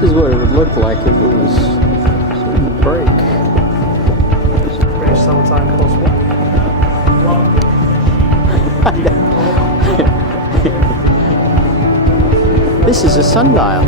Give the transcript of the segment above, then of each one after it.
This is what it would look like if it was break. British summertime crosswalk. This is a sundial.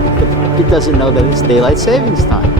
It doesn't know that it's daylight savings time.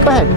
Go ahead.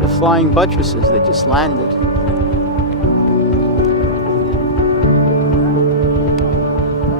The flying buttresses that just landed.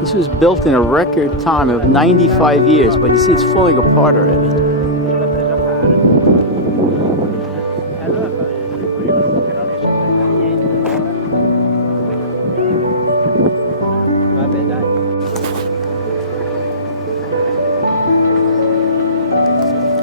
This was built in a record time of 95 years, but you see it's falling apart already.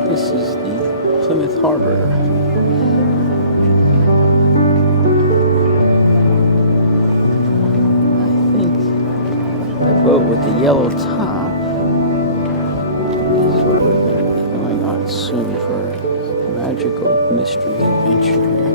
This is the Plymouth Harbor. I think the boat with the yellow top is what we're going to be going on soon for magical mystery adventure here.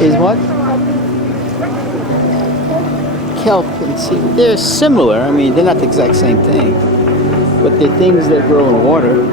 Is what? Kelp and sea. They're similar. I mean, they're not the exact same thing, but they're things that grow in water.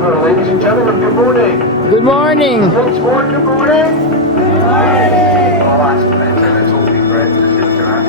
Well, ladies and gentlemen, good morning. Good morning. Once more, good morning. Good morning. Oh, that's better. Let's all be friends and interact.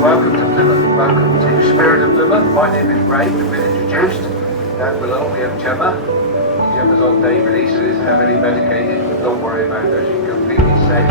Welcome to Plymouth. Welcome to Spirit of Plymouth. My name is Ray. We've been introduced. Down below we have Gemma. Gemma's on day release. She isn't heavily medicated, but don't worry about her. She's completely safe.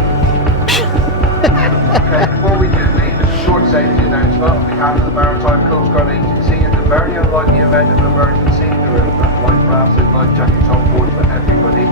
Okay, before we do leave, a short safety announcement on behalf of the Maritime Coast Guard Agency. In the very unlikely event of an emergency, there are life rafts and life jackets on board for everybody.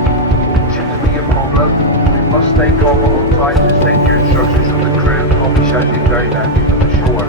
Should there be a problem, we must stay calm at all times and take your instructions from the crew. I'll be shouting very loudly from the shore.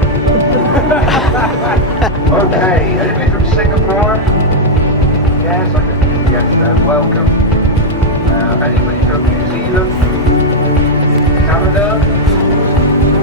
Okay, anybody from Singapore? Yes, I can see yes then. Welcome. Anybody from New Zealand? Canada?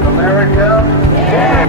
America? Yeah!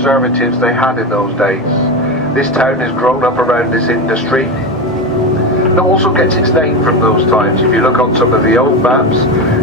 preservatives they had in those days. This town has grown up around this industry. It also gets its name from those times. If you look on some of the old maps,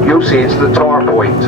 you'll see it's the Tar Point,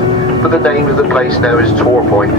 but the name of the place now is Tor Point.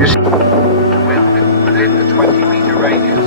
You see, within the 20-metre radius,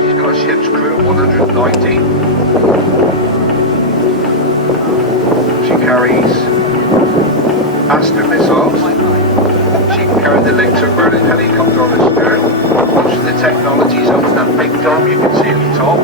she's got a ship's crew of 190. She carries Aster missiles. She can carry the Lictor Merlin helicopter on her stern. Most of the technology's up in that big dome you can see at the top.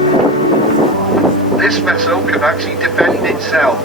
This vessel can actually defend itself.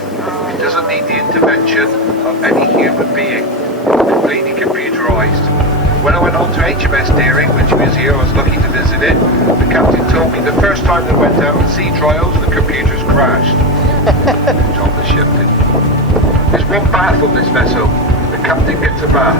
It doesn't need the intervention of any human being. Completely computerized. When I went on to HMS Deering, when she was here, I was lucky to visit it. The captain told me the first time they went out on sea trials, the computers crashed. John the ship did. There's one bath on this vessel. The captain gets a bath.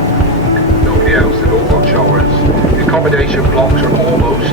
Nobody else, they've all got showers. The accommodation blocks are almost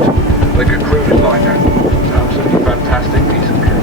like a cruise liner. It's an absolutely fantastic piece of kit.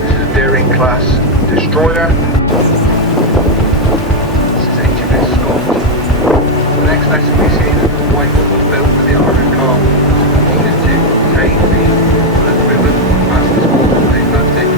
This is a Deering class destroyer. This is HMS Scott. The next vessel we see is the white that was built for the Iron Calm. Needed to take the ribbon past the small of the Atlantic.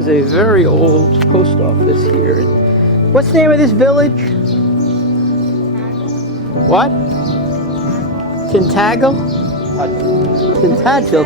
This is a very old post office here. What's the name of this village? What? Tintagel? Tintagel.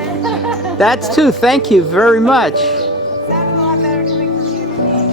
That's two. Thank you very much. Sounded a lot better coming from you than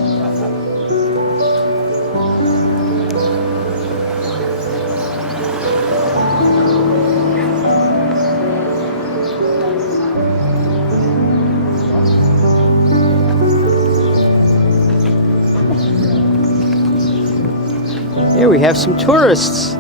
Here we have some tourists.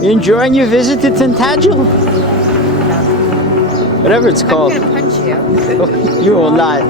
You enjoying your visit to Tintagel? Whatever it's called. I'm gonna punch you. You will not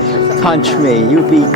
punch me. You be.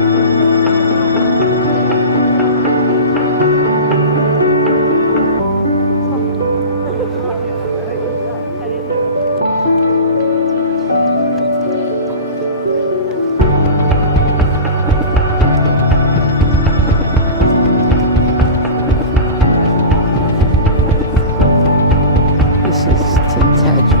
This is Tintagel.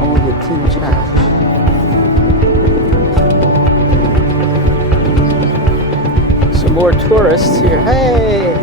Oh, the Tintagel. Some more tourists here. Hey!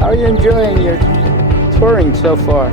How are you enjoying your touring so far?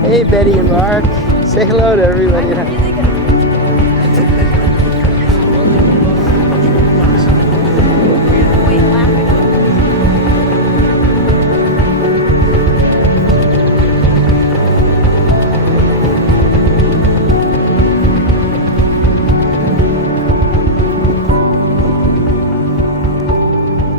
Hey, Betty and Mark. Say hello to everybody.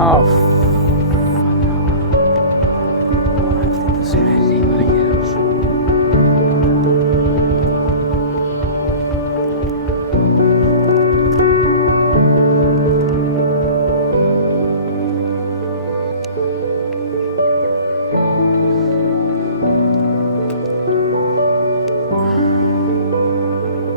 Oh,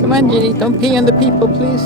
come on, Ginny, don't pee on the people, please.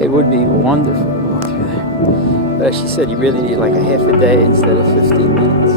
It would be wonderful to walk through there. But she said you really need like a half a day instead of 15 minutes.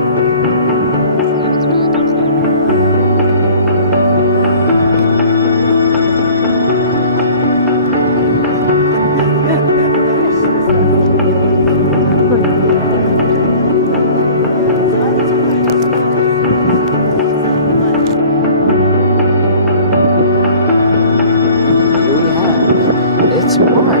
It's Mark.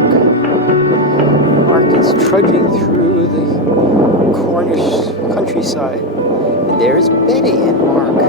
Mark is trudging through the Cornish countryside. And there's Betty and Mark.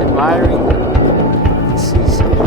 Admiring the seaside.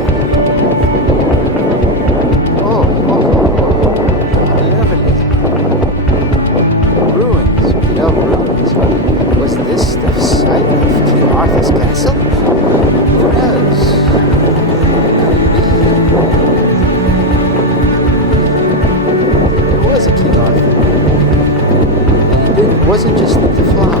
Wasn't just the flower.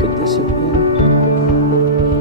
Could this have been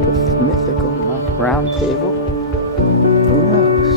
the mythical round table? Who knows?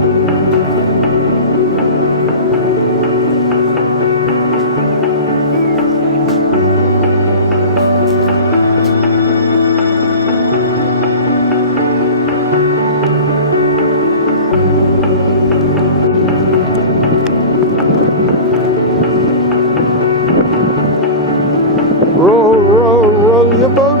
Row your boat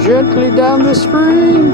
gently down the stream.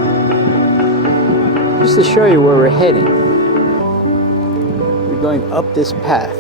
Just to show you where we're heading. We're going up this path.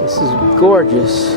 This is gorgeous,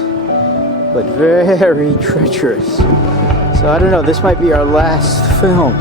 but very treacherous. So I don't know, this might be our last film.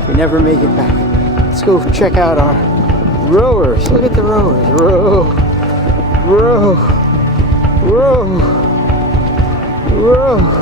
If we never make it back. Let's go check out our rowers. Look at the rowers. Row, row, row, row.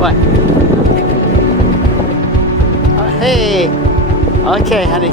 What? Oh, hey. Okay, honey.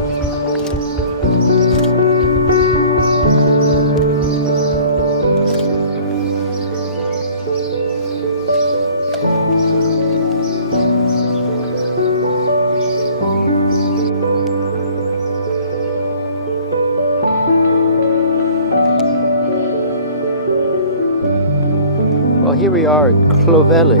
Well, here we are at Clovelly,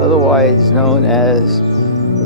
otherwise known as a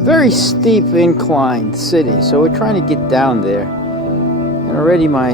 very steep inclined city. So we're trying to get down there, and already my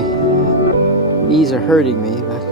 knees are hurting me, but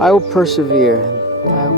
I will persevere.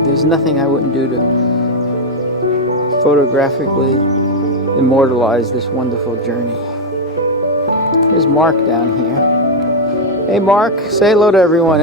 There's nothing I wouldn't do to photographically immortalize this wonderful journey. There's Mark down here. Hey Mark, say hello to everyone.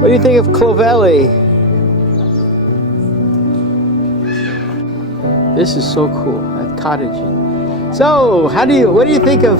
What do you think of Clovelly? This is so cool, that cottage. So, what do you think of,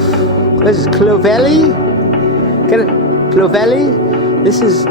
this is Clovelly? Clovelly? This is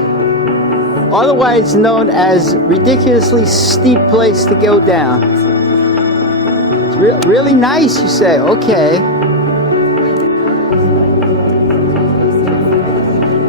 otherwise known as ridiculously steep place to go down. It's really nice, you say, okay.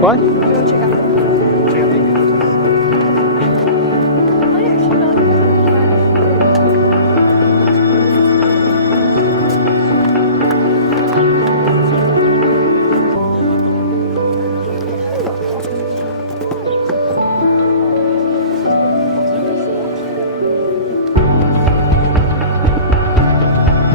What?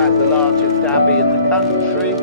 The largest abbey in the country,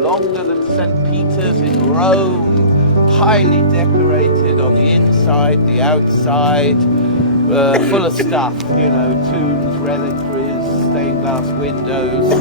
longer than St. Peter's in Rome, highly decorated on the inside, the outside, full of stuff, you know, tombs, reliquaries, stained glass windows,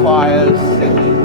choirs singing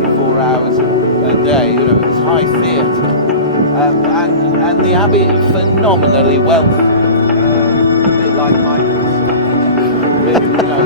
24 hours a day, you know, it's high theatre. And the abbey is phenomenally wealthy, a bit like Michael's. You know,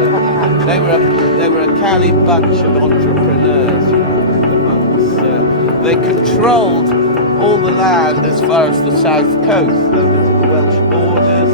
they were a Cali bunch of entrepreneurs, you know, the monks. They controlled all the land as far as the south coast, over to the Welsh borders.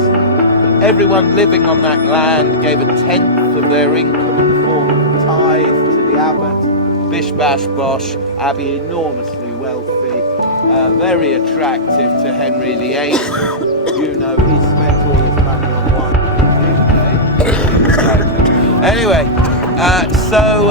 Everyone living on that land gave a tenth of their income in the form of tithe to the abbot. Bish bash bosh, abbey enormously wealthy, very attractive to Henry VIII. You know, he spent all his money on wine. Anyway, yeah. So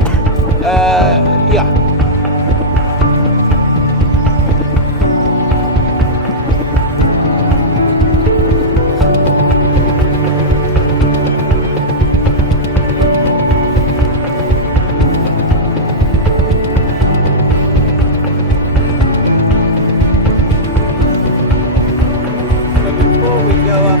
before we go up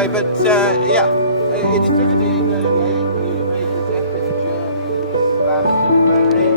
Anyway, but yeah, in 1588 you made this epic journey to Glastonbury.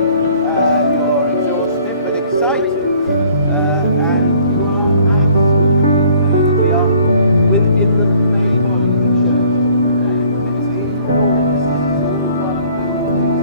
You're exhausted but excited, and you are absolutely. We are within the main body of the church. It's enormous. It's all one building.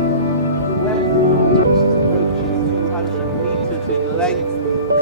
The web approaching 200 meters in length,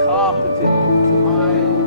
carpeted with tiles.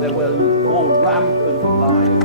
There were all rampant lions.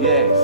Yes.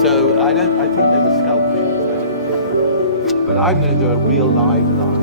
So I think they were sculptures. But I'm going to do a real live lion.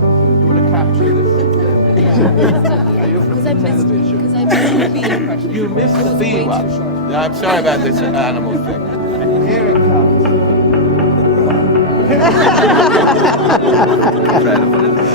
Do you want to capture this? Are you from television? Because I missed the bee impression. You missed the bee Way one. too short. No, I'm sorry about this animal thing. Here it comes. Incredible, isn't it?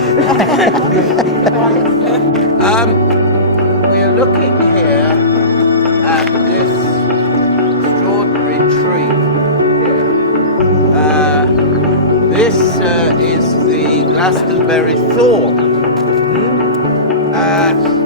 We're looking here at this extraordinary tree here. This is the Glastonbury thorn.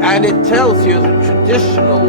And it tells you the traditional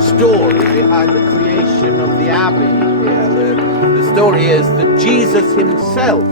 story behind the creation of the abbey here. The story is that Jesus himself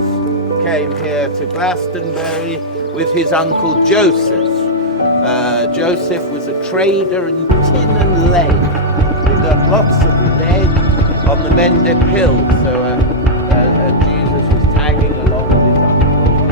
came here to Glastonbury with his uncle Joseph. Joseph was a trader in tin and lead. He got lots of lead on the Mendip Hills, so Jesus was tagging along with his uncle,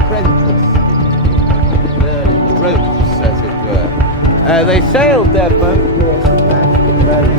apprentice, learning the ropes, as it were. They sailed their boat here to Glastonbury.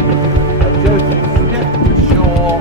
Joseph stepped ashore,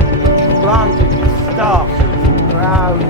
planted his staff into the ground,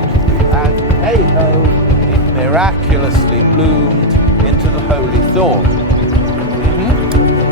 and hey-ho, it miraculously bloomed into the holy thorn.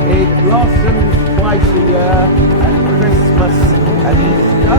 It blossoms twice a year at Christmas and Easter.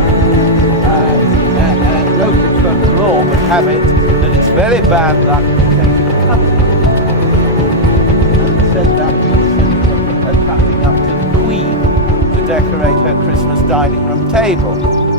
Local folklore would have it that it's very bad luck to take a cut. And send that cutting up to the Queen to decorate her Christmas dining room table.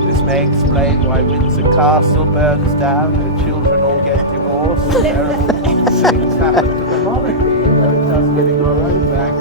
This may explain why Windsor Castle burns down, her children all get divorced, terrible things happen to the monarchy. It's us getting our own back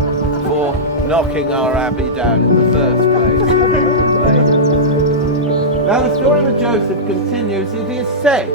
for knocking our abbey down in the first place. Now the story of Joseph continues. It is said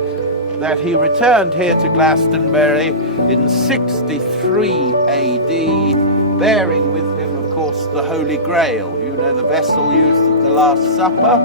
that he returned here to Glastonbury in 63 AD, bearing with him, of course, the Holy Grail. You know, the vessel used at the Last Supper,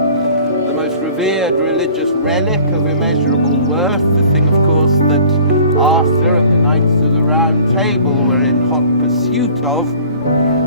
the most revered religious relic of immeasurable worth, the thing, of course, that Arthur and the Knights of the Round Table were in hot pursuit of,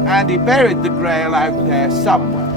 and he buried the Grail out there somewhere.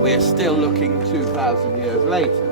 We're still looking 2,000 years later,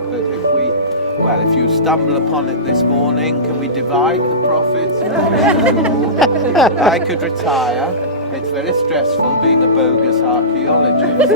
but if you stumble upon it this morning, can we divide the profits? I could retire. It's very stressful being a bogus archaeologist.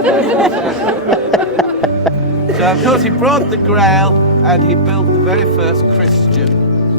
So, of course, he brought the Grail and he built the very first Christian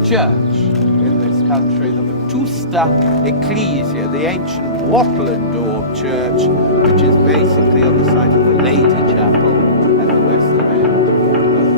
church in this country, the Vetusta Ecclesia, the ancient wattle-and-daub church, which is basically on the site of the Lady Chapel at the western end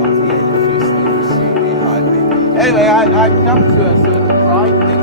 of the edifice that you see behind me. Anyway, I've come to a sort of frightening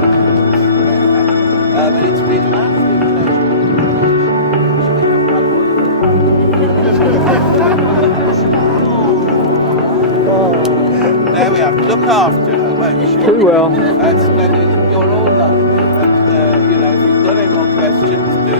but it's been an absolute pleasure. There we are. Look after her, won't you? We will. That's splendid. You're all lovely. But, if you've got any more questions, do.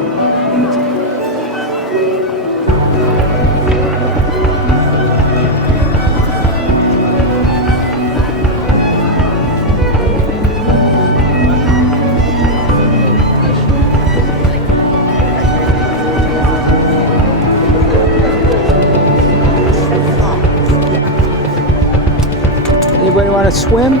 Anybody want to swim?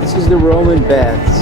This is the Roman baths.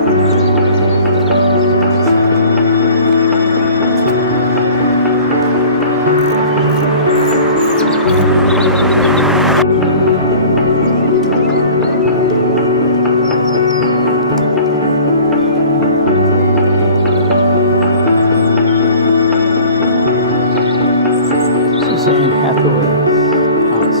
Anne Hathaway's house.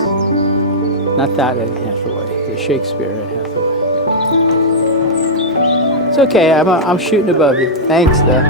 Not that Anne Hathaway, the Shakespeare Anne Hathaway. It's okay, I'm shooting above you. Thanks, though.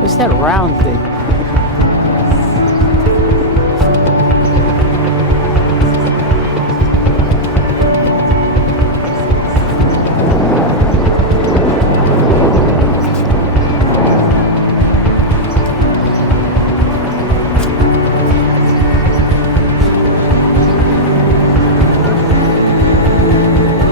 What's that round thing?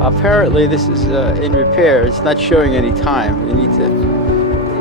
Apparently this is in repair. It's not showing any time. We need to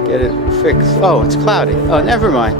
get it fixed. Oh, it's cloudy. Oh, never mind.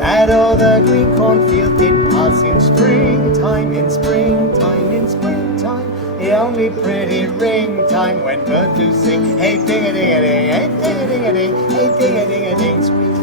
That all the green cornfield did pass in springtime, in springtime, in springtime. The only pretty ring time when birds do sing. Hey ding-a-ding-a-ding, hey ding-a-ding-a-ding, hey ding-a-ding-a-ding, sweet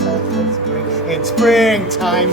flowers spring. In springtime,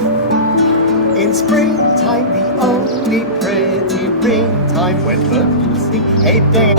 in springtime, the only pretty ring time when birds do sing. Hey ding.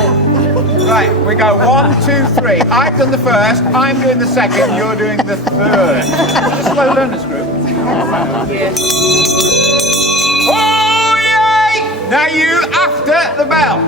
Right, we go 1, 2, 3. I've done the first, I'm doing the second, you're doing the third. Slow learners group. Oh yay! Now you after the bell.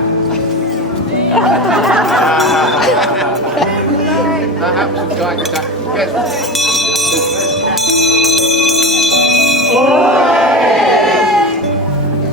That happens from time to time. Yes.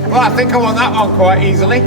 Well, I think I won that one quite easily.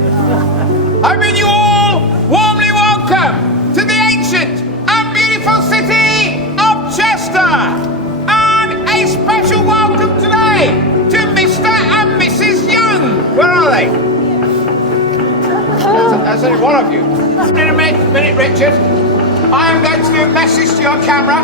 I mean you all warmly welcome to the ancient and beautiful city of Chester, and a special welcome today to Mr. and Mrs. Young. Where are they? That's only one of you. In a minute, Richard, I am going to do a message to your camera,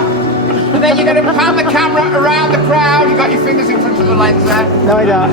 and then you're going to pan the camera around the crowd. You've got your fingers in front of the lens there. No, I don't.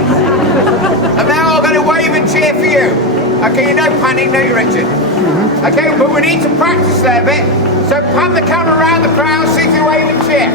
And they're all going to wave and cheer for you. Okay, you know panning, don't you, Richard? Mm-hmm. Okay, but we need to practice there a bit. So pan the camera around the crowd, see if you wave and cheer.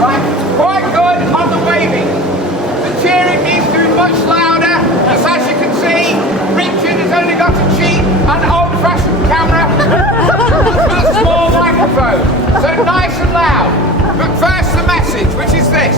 Right, quite good on the waving. The cheering needs to be much louder. As you can see, Richard has only got a cheap and old-fashioned camera with a small microphone. So nice and loud. But first the message, which is this.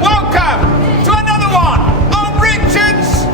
Welcome to another one of Richard's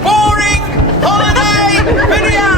boring holiday video.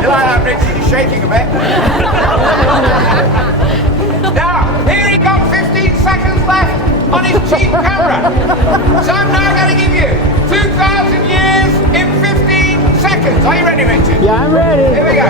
You like that, Richard? He's shaking a bit. Now, here he got 15 seconds left on his cheap camera. So I'm now going to give you 2,000 years in 15 seconds. Are you ready, Richard? Yeah, I'm ready. Here we go.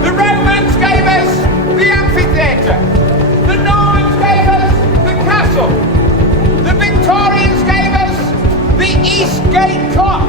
The Romans gave us the amphitheatre. The Normans gave us the castle. The Victorians gave us the East Gate Clock.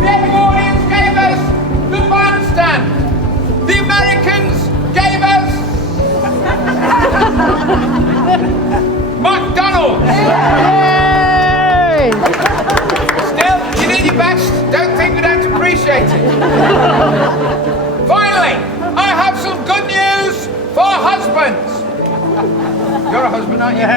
The Edwardians gave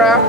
crowd.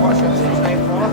What's your sister's name for?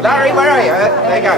Larry, where are you? There you go.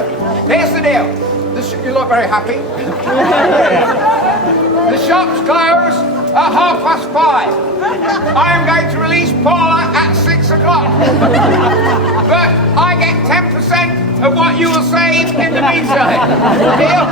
Here's the deal. You look very happy. The shop's closed at 5:30. I am going to release Paula at 6 o'clock. But I get 10% of what you will save in the meantime. Deal?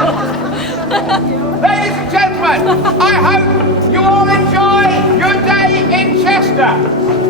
Ladies and gentlemen, I hope you all enjoy your day in Chester.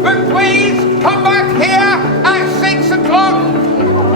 But please come back here at 6 o'clock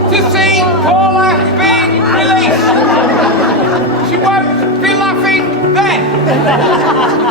to see Paula being released. She won't be laughing then.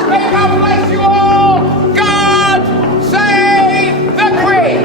May God bless you all. God save the Queen.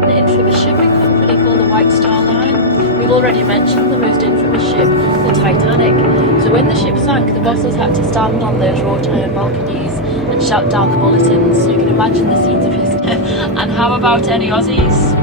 The infamous shipping company called the White Star Line. We've already mentioned the most infamous ship, the Titanic. So when the ship sank, the bosses had to stand on those wrought iron balconies and shout down the bulletins. So you can imagine the scenes of history. And how about any Aussies?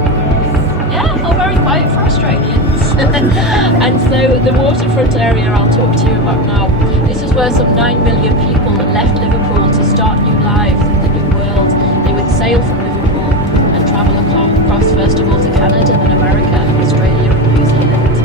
Yeah, all very quiet for Australians. And so the waterfront area I'll talk to you about now, this is where some 9 million people left Liverpool to start new lives in the new world. They would sail from Liverpool and travel across first of all to Canada, then America, Australia and New Zealand.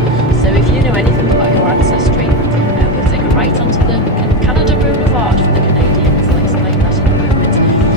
So if you know anything about your ancestry, we'll take a right onto the Canada Boulevard for the Canadians. I'll explain that in a moment.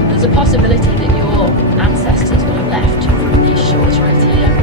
There's a possibility that your ancestors will have left from these shores right here.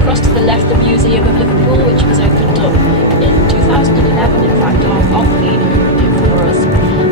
Across to the left, the Museum of Liverpool, which was opened up in 2011, in fact, off Lean for us.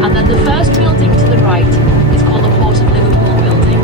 And then the first building to the right is called the Port of Liverpool building.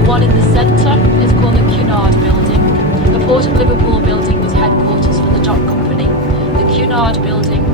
The one in the centre is called the Cunard building. The Port of Liverpool building was headquarters for the dock company. The Cunard building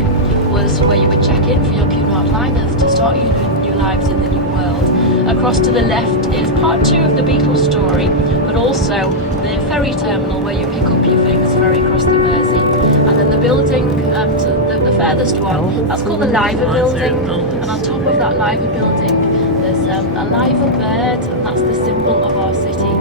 was where you would check in for your Cunard liners to start your new lives in the new world. Across to the left is part 2 of the Beatles story, but also the ferry terminal where you pick up your famous ferry across the Mersey. And then the building, the furthest one, that's called the Liver building. And on top of that Liver building, there's a liver bird, and that's the symbol of our city.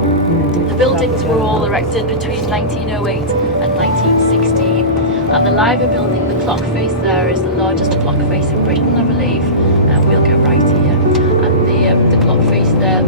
The buildings were all erected between 1908 and 1916. And the Liver building, the clock face there, is the largest clock face in Britain, I believe. And we'll go right here. And the clock face there,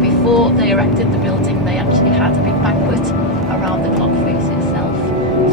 before they erected the building, they actually had a big banquet around the clock face itself.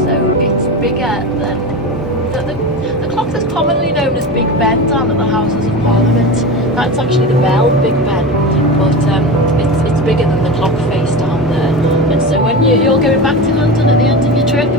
So it's bigger than the clock that's commonly known as Big Ben down at the Houses of Parliament. That's actually the bell, Big Ben, but it's bigger than the clock face down there. And so when you're going back to London at the end of your trip,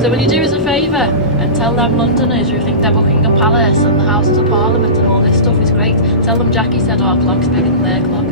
so will you do us a favour and tell them Londoners who think they're Buckingham Palace and the Houses of Parliament and all this stuff is great, tell them Jackie said our clock's bigger than their clock.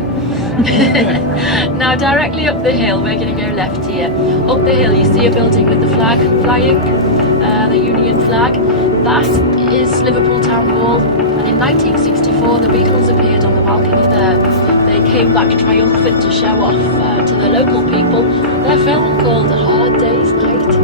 Now directly up the hill, we're going to go left here. Up the hill you see a building with the flag flying, the Union flag. That is Liverpool Town Hall, and in 1964 the Beatles appeared on the balcony there. They came back triumphant to show off to the local people their film called A Hard Day's Night.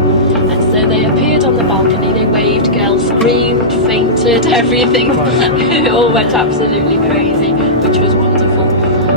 And so they appeared on the balcony, they waved, girls screamed, fainted, everything. It all went absolutely crazy, which was wonderful.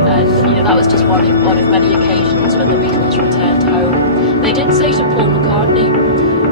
And that was just one of many occasions when the Beatles returned home. They did say to Paul McCartney,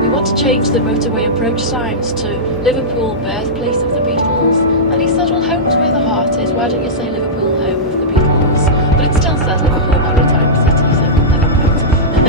"We want to change the motorway approach signs to Liverpool, birthplace of the Beatles." And he said, "Well, home's where the heart is. Why don't you say Liverpool, home of the Beatles?" But it still says Liverpool Maritime City, so never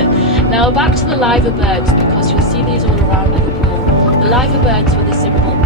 mind. Now back to the liver birds, because you'll see these all around Liverpool. The liver birds were the symbol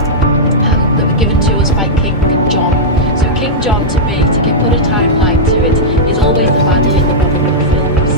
that were given to us by King John. So King John, to me, to put a timeline to it, is always the baddie in the Robin Hood films.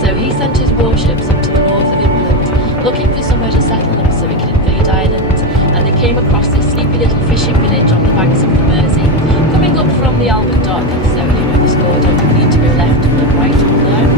So he sent his warships up to the north of England, looking for somewhere to settle them so he could invade Ireland. And they came across this sleepy little fishing village on the banks of the Mersey, coming up from the Albert Dock. So the score, don't need to go left and look right up there.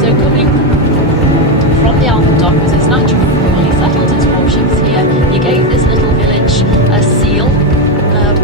So coming from the Albert Dock was his natural rule. He settled his warships here. He gave this little village a seal,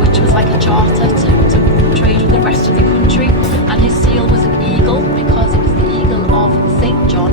which was like a charter to trade with the rest of the country. And his seal was an eagle, because it was the eagle of St. John.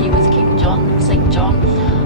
He was King John, St. John.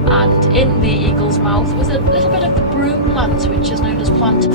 And in the eagle's mouth was plant, which is known as plant. This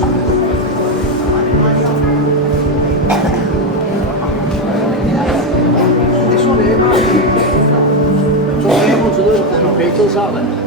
one here, man. So we're able to look at the beetles out there.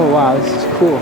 Oh wow, this is cool.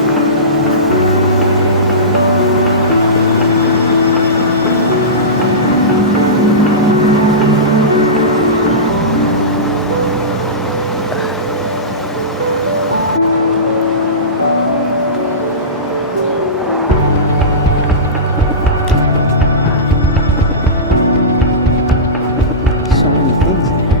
So many things in here.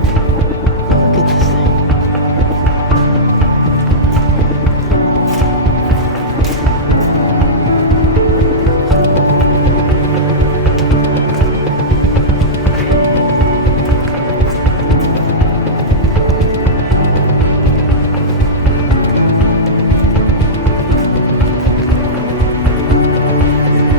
Look at this thing.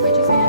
What'd you say?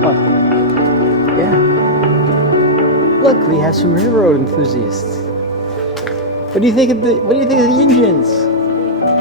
What? Yeah. Look, we have some railroad enthusiasts. What do you think of the engines?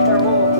They're old.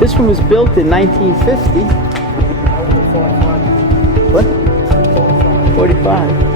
This one was built in 1950. What? 45.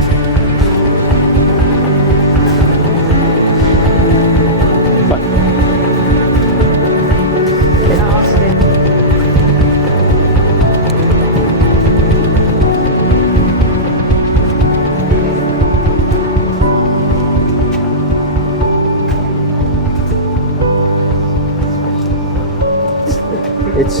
It's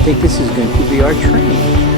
I think this is going to be our train.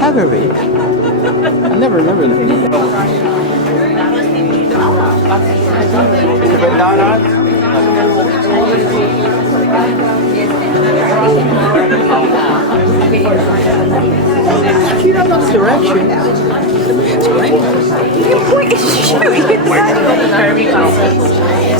Haverly. I never remember that name. She don't know the direction. It's great. Point is shooting. It's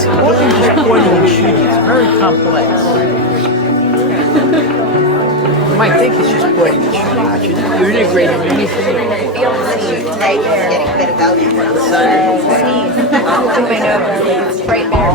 more than just pointing and shooting. It's very complex. You might think it's just pointing and shooting, but you're integrating anything. Right there. Getting a better value for the sun. Right there.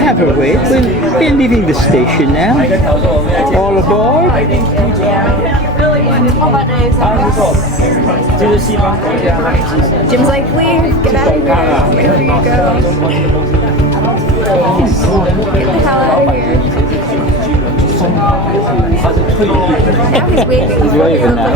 Haverly, we're leaving the station now. All aboard. Jim's like, leave, get out of here. Wait for you to go. Get the hell out of here. Now he's waving. He's waving now.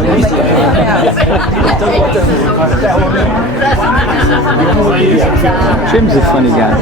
Jim's a funny guy.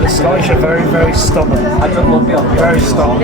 The Scottish are very, very stubborn. Very stubborn.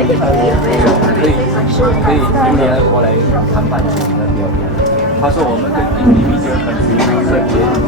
他说我们跟印尼比较很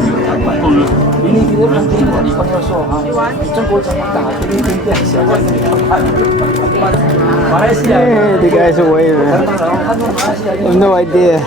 有谈判。印尼比较很听我女朋友说哈，中国这么大，菲律宾变小，我是谈判。马来西亚 Hey, the guys are waving. I have no idea.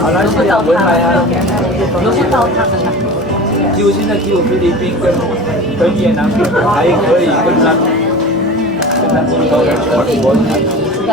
马来西亚文莱啊，就现在只有菲律宾跟越南还可以跟他们高人全国谈。 其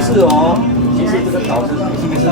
实哦，其实这个岛是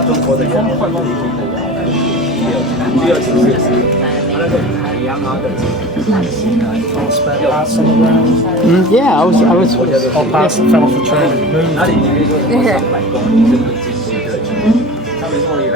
中国的观光旅行的也没有其实那个海洋啊的Yeah, I was. All past and fell off the train. 哪里你可以说什么300公里是很近的300公里人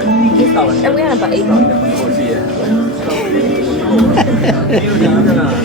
到了。 Are we on a bike? 过去耶。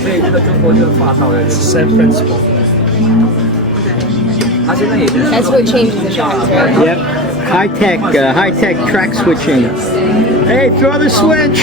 所以这个中国就发烧了。 Same principle. 他现在也是。 That's what changes the tracks, right? Yep. High tech track switching. Hey, throw the switch.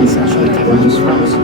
It's actually just France.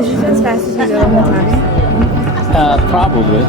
Is this as fast as we go all the time? Probably.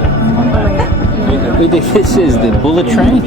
This is the bullet train.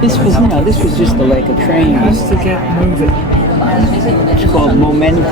This was just like a train. Just to get moving. It's called momentum.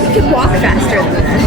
We could walk faster than this.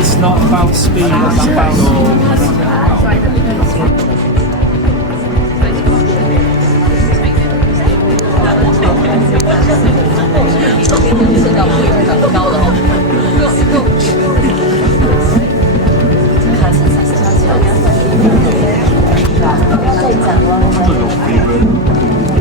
It's not about speed, it's about...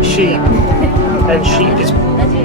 Sheep. And sheep is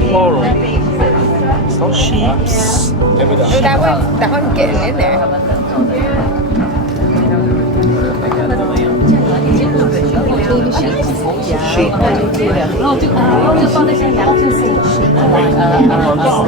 plural. It's not sheeps. Oh, that one's getting in there. Sheep.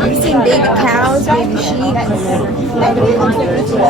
You've seen baby cows, baby sheep.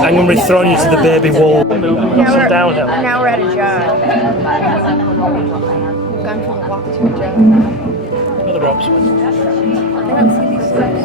I'm going to be throwing you to the baby wall. It's downhill. Now we're at a jog. We've gone from a walk to a jog. Another ropes one. I don't see these steps.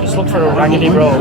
Just look for a raggedy road.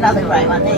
Another great one, there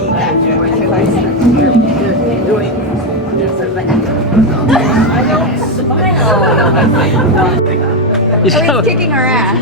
He's kicking our ass.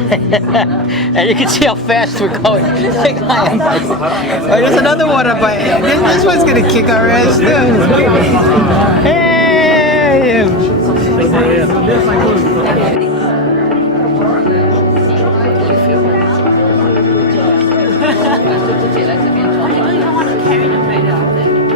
And you can see how fast we're going. Oh, there's another one up by. This one's gonna kick our ass too. Hey!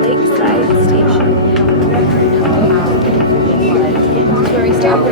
Lakeside Station. That's where we stopped.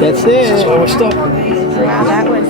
That's it. That's where we're stopping. Wow, that was.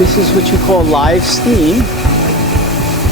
This is what you call live steam.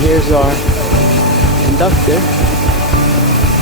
Here's our conductor.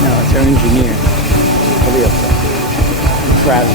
No, it's our engineer. Travel.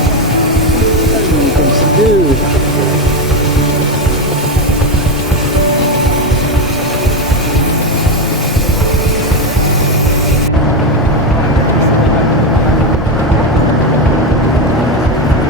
Too many things to do.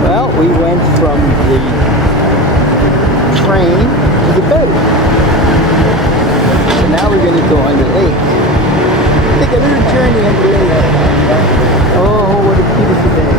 Well, we went from the train to the boat. So now we're going to go on the lake. Take a little journey on the lake. Oh, what a beautiful day.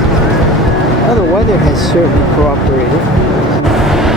Well, the weather has certainly cooperated.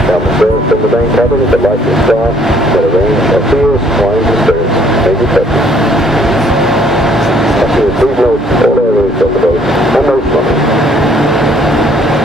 Now the sails from the main cabin is a licensed star that arrange appeals, winds and sterns may be touching. Appeals, please note all areas on the boat and no swimming.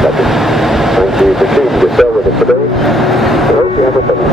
Thank you for choosing to sail with us today. I hope you have a fun day.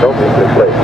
Don't English Lake,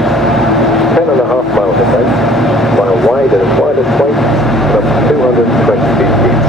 10.5 miles in length, mile wide and as wide as point, and up to 220 feet deep.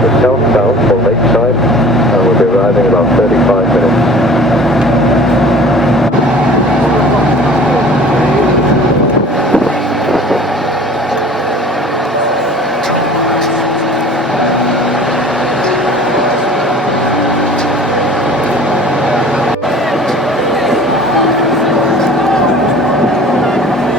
We're southbound for Lakeside, and we'll be arriving in about 35 minutes.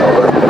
All the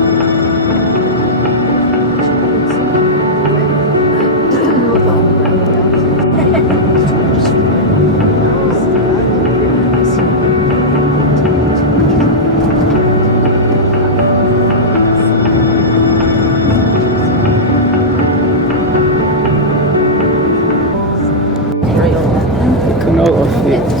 Canola fields.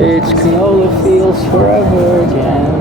It's canola fields forever again.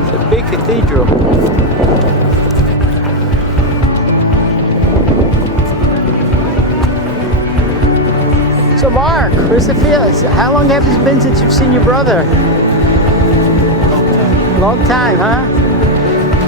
It's a big cathedral. So Mark, where's it feel? How long have it been since you've seen your brother? Long time, huh?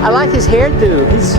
I like his hairdo. He's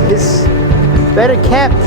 better kept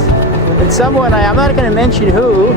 than someone. I'm not going to mention who.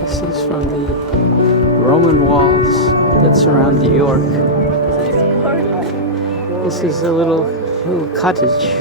This is from the Roman walls that surround New York. This is a little cottage.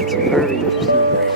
It's a very interesting bridge.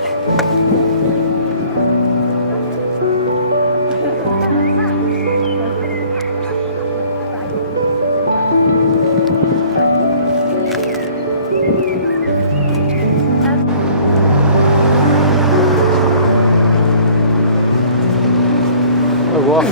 We're walking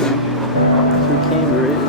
through Cambridge.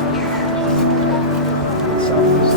It's almost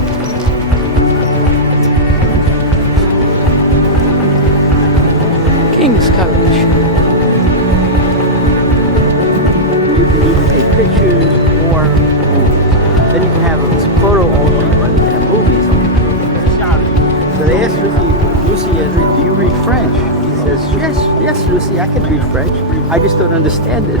Lucy, I can read French. I just don't understand it.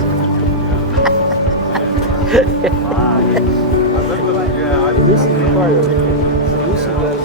Lucy is part of it. So Lucy goes,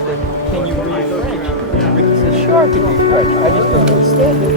can you read French? Ricky says, sure, I can read French. I just don't understand it.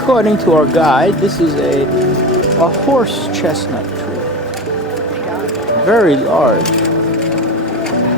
According to our guide, this is a horse chestnut tree. Very large.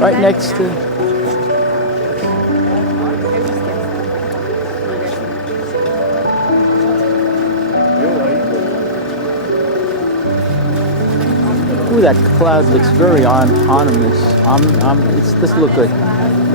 Right next to... Ooh, that cloud looks very ominous. It doesn't look good.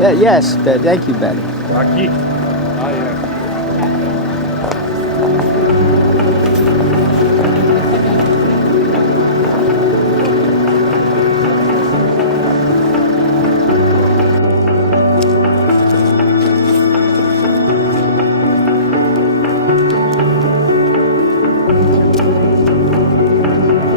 Yeah, yes, Ben. Thank you, Ben. Aqui. Ah, yeah.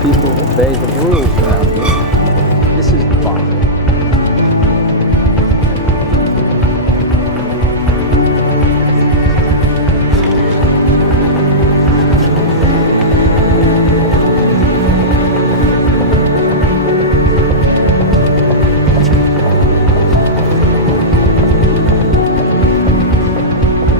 People obey the rules around here. This is the farm.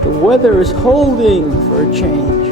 The weather is holding for a change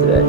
today.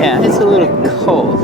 Yeah, it's a little cold.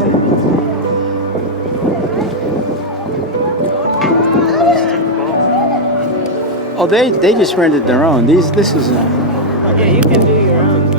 Oh, they just rented their own. This is Yeah, you can do your own.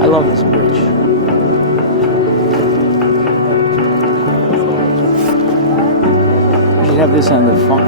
I love this bridge. We should have this on the FE.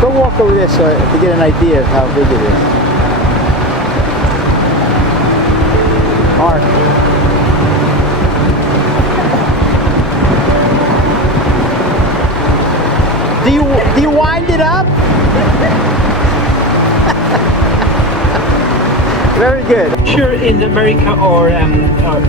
Go walk over there to get an idea of how big it is. Mark. Do you wind it up? good. Sure, in America or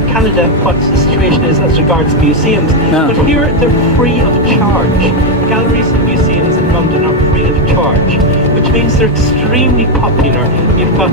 Canada, what the situation is as regards museums, No. but here they're free of charge. Galleries and museums in London are free of charge, which means they're extremely popular. You've got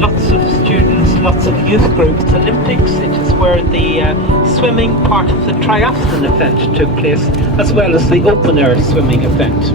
lots of students, lots of youth groups. Olympics, it is where the swimming part of the triathlon event took place, as well as the open air swimming event.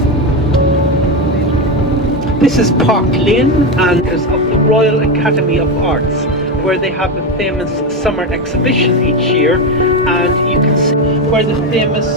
This is Park Lane, and is of the Royal Academy of Arts, where they have a famous summer exhibition each year, and you can see where the famous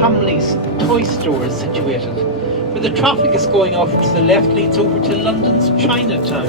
Hamleys toy store is situated. Where the traffic is going off to the left leads over to London's Chinatown.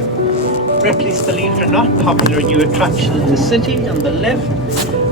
Ripley's Believe It or Not, popular new attraction in the city on the left,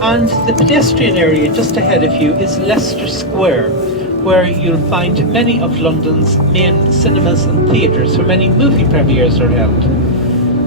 and the pedestrian area just ahead of you is Leicester Square, where you'll find many of London's main cinemas and theatres where many movie premieres are held.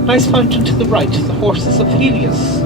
Nice fountain to the right, the Horses of Helios.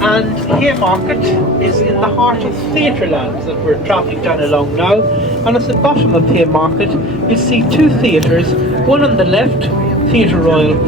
And Haymarket is in the heart of Theatreland that we're travelling down along now, and at the bottom of Haymarket you'll see two theatres, one on the left, Theatre Royal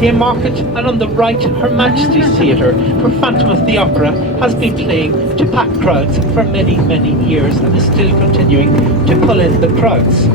Haymarket, and on the right, Her Majesty's Theatre, where Phantom of the Opera has been playing to packed crowds for many, many years and is still continuing to pull in the crowds.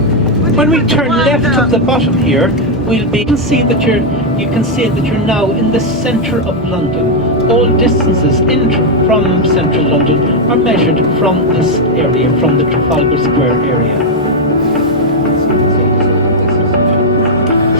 When we turn left at the bottom here, you can see that you're now in the centre of London. All distances in from central London are measured from this area, from the Trafalgar Square area.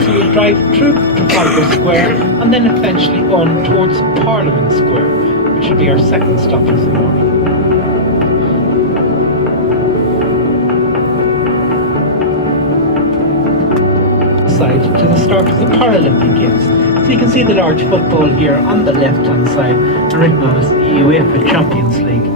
So you'll drive through Trafalgar Square and then eventually on towards Parliament Square, which will be our second stop of the morning. Side to the start of the Paralympic Games. So you can see the large football here on the left hand side, and written on is the UEFA Champions League.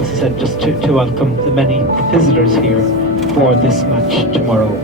As I said, just to welcome the many visitors here for this match tomorrow.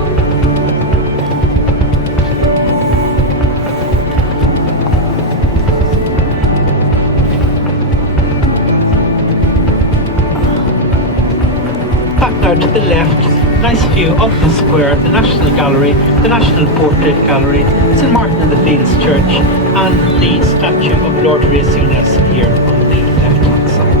Now to the left, nice view of the square, the National Gallery, the National Portrait Gallery, St Martin in the Fields Church, and the statue of Lord Reyes here on the left hand side.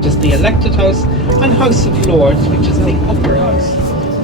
Just the Elected House and House of Lords, which is the upper house.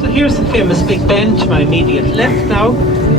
So here's the famous Big Ben to my immediate left now.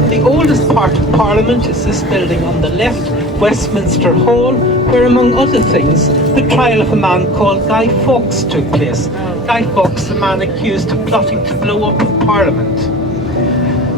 The oldest part of Parliament is this building on the left, Westminster Hall, where among other things, the trial of a man called Guy Fawkes took place. Guy Fawkes, the man accused of plotting to blow up Parliament.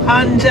And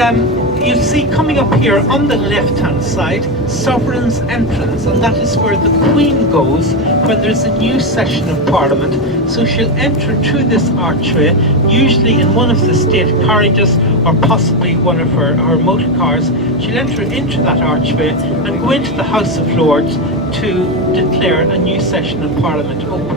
you see coming up here on the left-hand side, Sovereign's Entrance, and that is where the Queen goes when there's a new session of Parliament. So she'll enter through this archway, usually in one of the state carriages or possibly one of her motor cars. She'll enter into that archway and go into the House of Lords to declare a new session of Parliament open.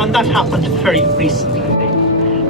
And that happened very recently.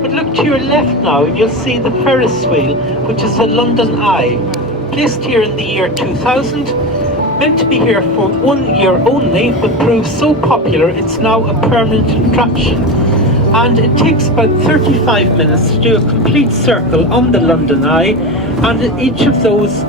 But look to your left now and you'll see the Ferris wheel, which is the London Eye, placed here in the year 2000, meant to be here for 1 year only, but proved so popular it's now a permanent attraction. And it takes about 35 minutes to do a complete circle on the London Eye, and each of those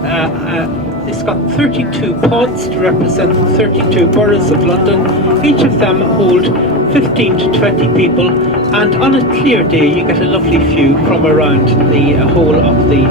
it's got 32 pods to represent the 32 boroughs of London. Each of them hold 15 to 20 people, and on a clear day you get a lovely view from around the whole of the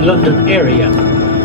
London area.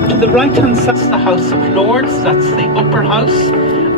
To the right hand side is the House of Lords, that's the upper house,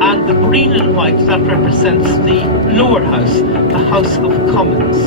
and the green and white, that represents the lower house, the House of Commons.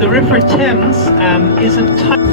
The River Thames is a tiny,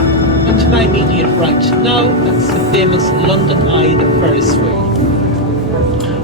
and to my immediate right now, that's the famous London Eye, the Ferris wheel.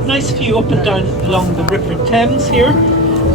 Nice view up and down along the River Thames here.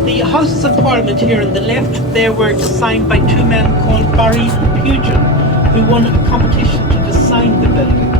The Houses of Parliament here on the left, they were designed by two men called Barry and Pugin, who won a competition to design the building.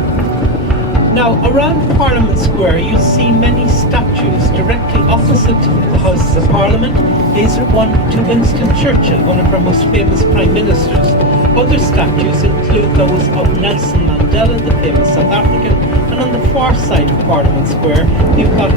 Now, around Parliament Square, you'll see many statues directly opposite the Houses of Parliament. These are one to Winston Churchill, one of our most famous Prime Ministers. Other statues include those of Nelson Mandela, the famous South African, and on the far side of Parliament Square, you've got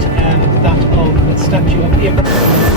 that of a statue of Abraham.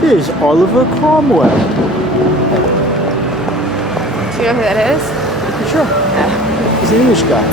There's Oliver Cromwell. Do you know who that is? Sure. He's an English guy.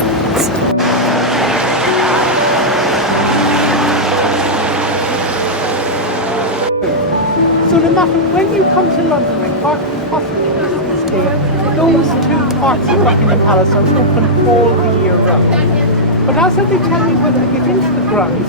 So no matter when you come to London, like Parkland Hospital, Christmas Day, those two parts of Buckingham Palace are open all the year round. But as they tell me when I get into the grounds,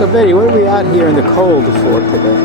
So Betty, what are we out here in the cold for today?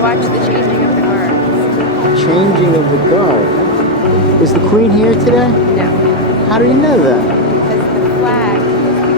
Watch the changing of the guards. Changing of the guard. Is the Queen here today? No. How do you know that? Because the flag is the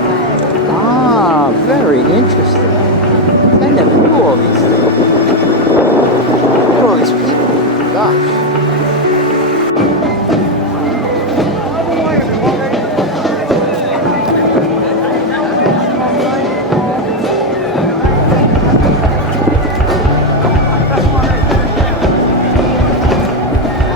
flag. Ah, very interesting. I never knew all these things. Look at all these people. Gosh.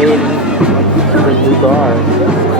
The new guard.